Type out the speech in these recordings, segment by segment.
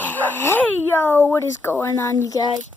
Hey yo, what is going on, you guys?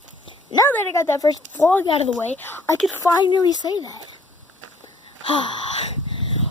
Now that I got that first vlog out of the way, I could finally say that.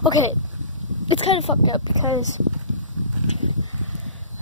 Okay, it's kind of fucked up because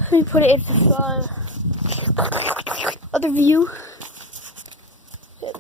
let me put it in the other view.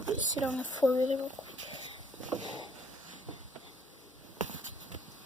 Just sit on the four-wheeler real quick.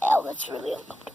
Oh, that's really uncomfortable.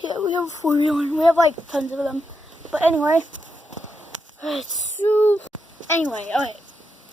Yeah, we have a four-wheeler. We have like tons of them. But anyway, okay.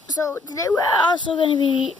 So today we're also going to be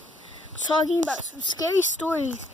talking about some scary stories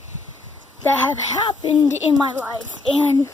that have happened in my life. And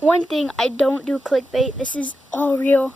one thing, I don't do clickbait. This is all real.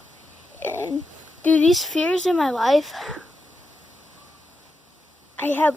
And through these fears in my life, I have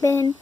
been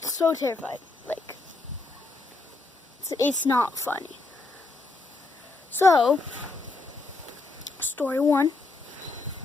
so terrified. Like, it's not funny. So, story one.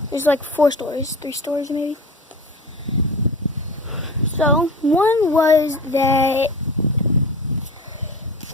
There's like three stories maybe. So, one was that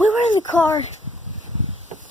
we were in the car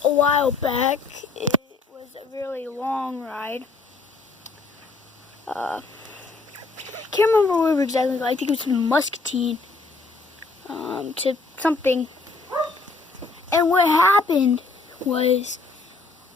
a while back. It was a really long ride. Can't remember where we were exactly going. I think it was from Muscatine to something. And what happened was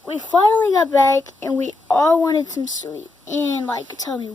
we finally got back and we all wanted some sleep. And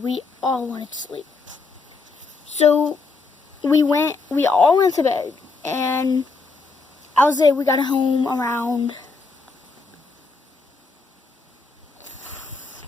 we all wanted to sleep. So we all went to bed. And I would say we got home around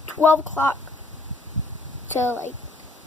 12 o'clock to like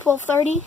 12:30.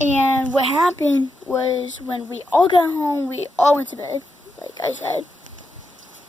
And what happened was when we all got home, we all went to bed, like I said.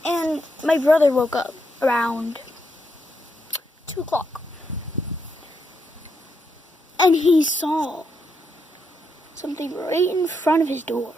And my brother woke up around 2 o'clock. And he saw something right in front of his door.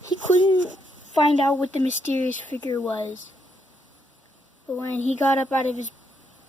He couldn't find out what the mysterious figure was. But when he got up out of his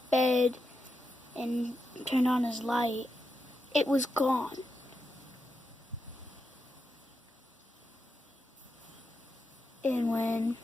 bed and turned on his light, it was gone. And when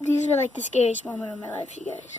these are like the scariest moment of my life, you guys.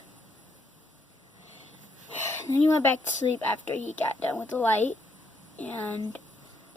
And then he went back to sleep after he got done with the light, and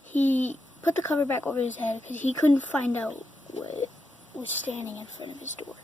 he put the cover back over his head because he couldn't find out what was standing in front of his door.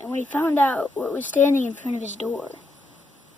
And when he found out what was standing in front of his door,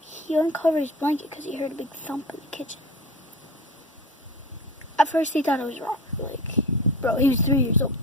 he uncovered his blanket because he heard a big thump in the kitchen. At first he thought it was wrong. Bro, he was 3 years old.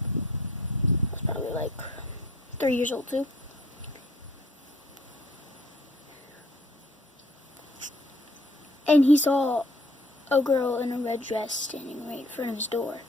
I was probably like 3 years old too. And he saw a girl in a red dress standing right in front of his door.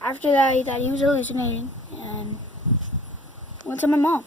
After that, he thought he was hallucinating and went to my mom.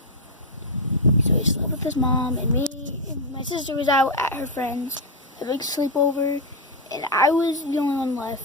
So he slept with his mom and me, and my sister was out at her friend's, a big sleepover, and I was the only one left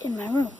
in my room.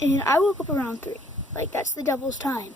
And I woke up around 3. Like, that's the devil's time,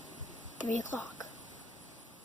3 o'clock.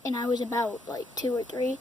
And I was about 2 or 3.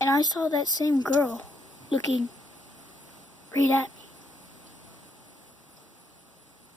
And I saw that same girl looking right at me.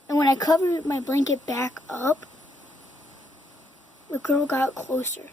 And when I covered my blanket back up, the girl got closer.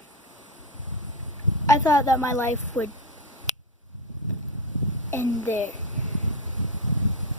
I thought that my life would end there.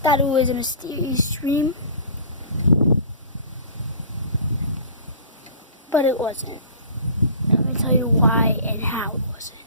Thought it was a mysterious dream. But it wasn't. Let me tell you why and how it wasn't.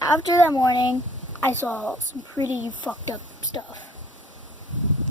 After that morning, I saw some pretty fucked up stuff.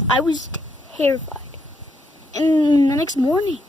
I was terrified. And the next morning,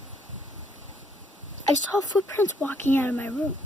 I saw footprints walking out of my room.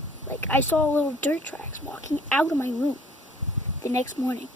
I saw little dirt tracks walking out of my room the next morning.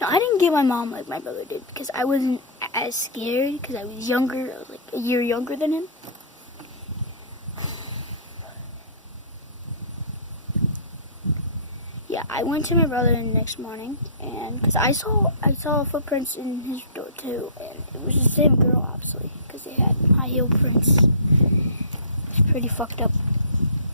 Now, I didn't get my mom like my brother did because I wasn't as scared because I was younger. I was a year younger than him. I went to my brother the next morning, and because I saw footprints in his door too, and it was the same girl, obviously, because they had high heel prints. It's pretty fucked up.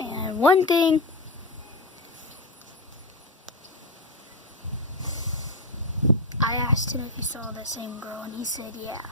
And one thing, I asked him if he saw that same girl, and he said yeah.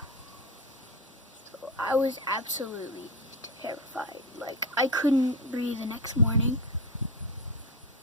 So I was absolutely terrified. Like, I couldn't breathe the next morning.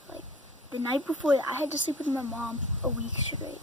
Like, the night before, I had to sleep with my mom a week straight.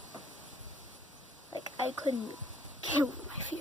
Like, I couldn't get over my fear.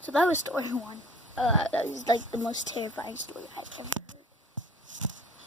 So that was story one. That was like the most terrifying story I've ever heard.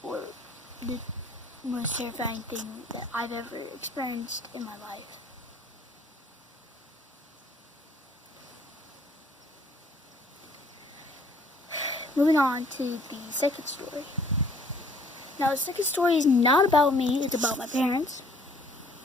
Or the most terrifying thing that I've ever experienced in my life. Moving on to the second story. Now, the second story is not about me, it's about my parents.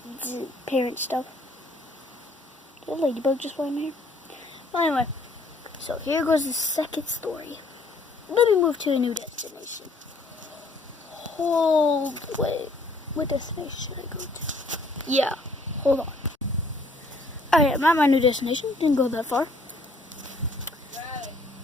It's parent stuff. Did a ladybug just fly in here? Well, anyway, so here goes the second story. Let me move to a new destination. Wait, what destination should I go to? Yeah, hold on. Alright, I'm at my new destination. Didn't go that far.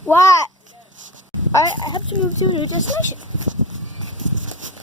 What? Alright, I have to move to a new destination.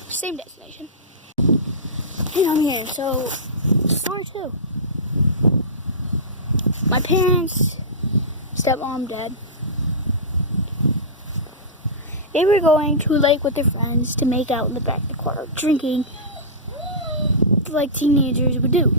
Same destination. And I'm here. So, story two. My parents, stepmom, dad, they were going to a lake with their friends to make out in the back of the car, drinking like teenagers would do.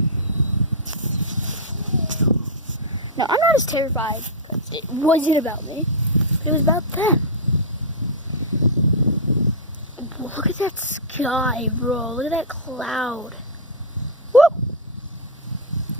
Now, I'm not as terrified because it wasn't about me, but it was about them. Look at that sky, bro. Look at that cloud. Woo!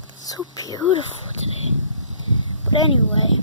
It's so beautiful today. But anyway,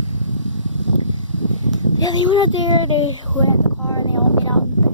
yeah, they went out there, they went in the car, and they all made out in the back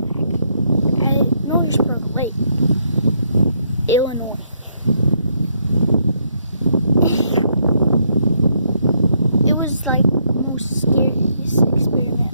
at Millersburg Lake, Illinois. It was like the most scariest experience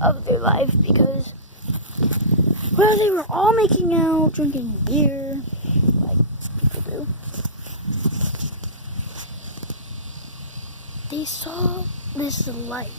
of their life because, well, they were all making out, drinking beer, like people do. They saw this light.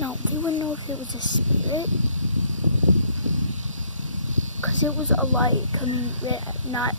Now, they wouldn't know if it was a spirit, because it was a light coming red, not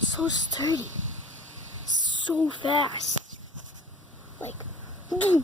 so sturdy, so fast. Like, by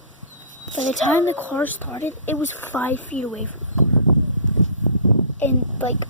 the time the car started, it was 5 feet away from the car. And, like,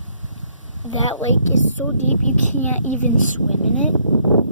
that lake is so deep you can't even swim in it.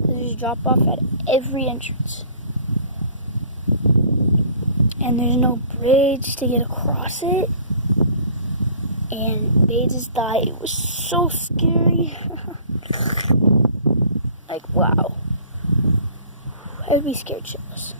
There's a drop off at every entrance. And there's no bridge to get across it. And they just thought it was so scary. Like, wow. I'd be scared shitless.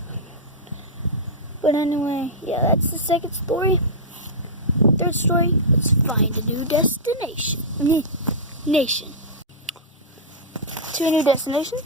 But anyway, yeah, that's the second story. Third story, let's find a new destination. Nation. To a new destination.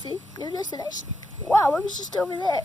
See? New destination. Wow, it was just over there.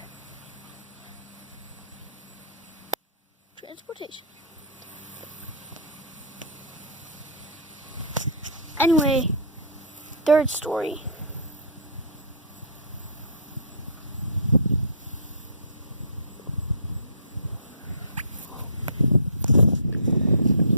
Transportation. Anyway, third story.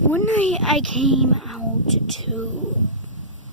One night I came out to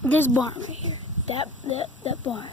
this barn right here. That barn.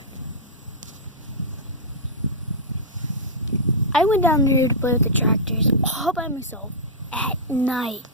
I went down there to play with the tractors all by myself at night.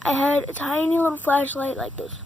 I had a tiny little flashlight, like those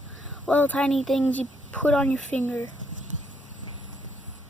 little tiny things you put on your finger.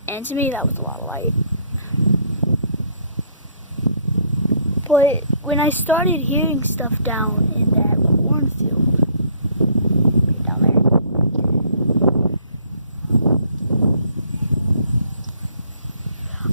And to me, that was a lot of light. But when I started hearing stuff down in that cornfield, right down there,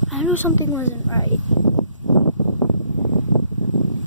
I knew something wasn't right.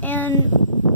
And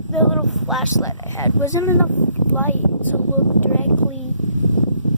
the little flashlight I had wasn't enough light to look directly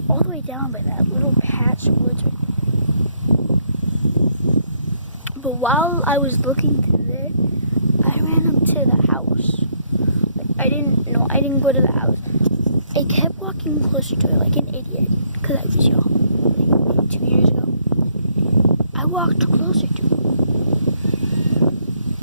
all the way down by that little patch of woods right there. But while I was looking through there, I ran up to the house. I didn't go to the house. I kept walking closer to it like an idiot because I was young, like 2 years ago. I walked closer to it.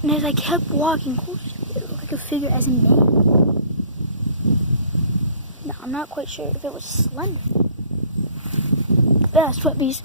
And as I kept walking closer to it, it looked like a figure as in man. Now, I'm not quite sure if it was slender. That's what these,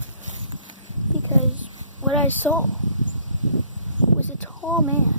because what I saw was a tall man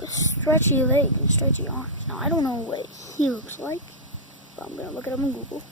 with stretchy legs and stretchy arms. Now, I don't know what he looks like, but I'm going to look it up on Google.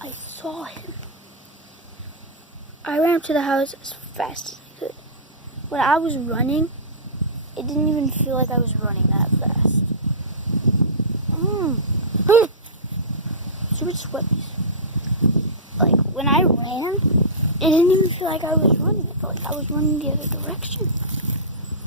I saw him. I ran up to the house as fast as I could. When I was running, it didn't even feel like I was running that fast. Stupid sweaties. Like, when I ran, it didn't even feel like I was running. It felt like I was running the other direction.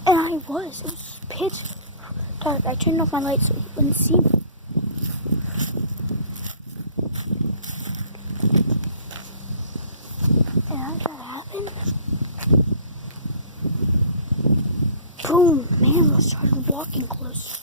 And I was. It was pitch dark. I turned off my lights so you wouldn't see me. And as that happened, boom, man started walking closer.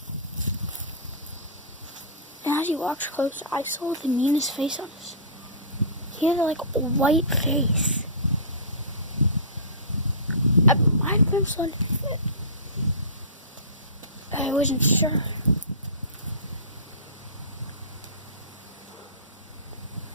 And as he walked closer, I saw the meanest face on us. He had like a white face. It might have been Slender. I wasn't sure.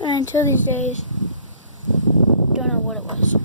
And until these days, don't know what it was.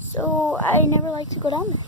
So I never like to go down there.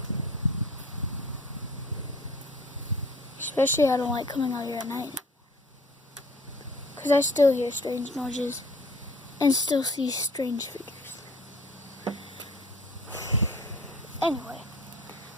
Especially I don't like coming out here at night. Because I still hear strange noises and still see strange figures. Anyway,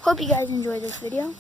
hope you guys enjoyed this video.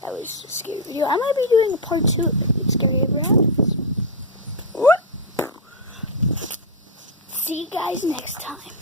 That was a scary video. I might be doing a part 2 if it's scary ever happens. See you guys next time.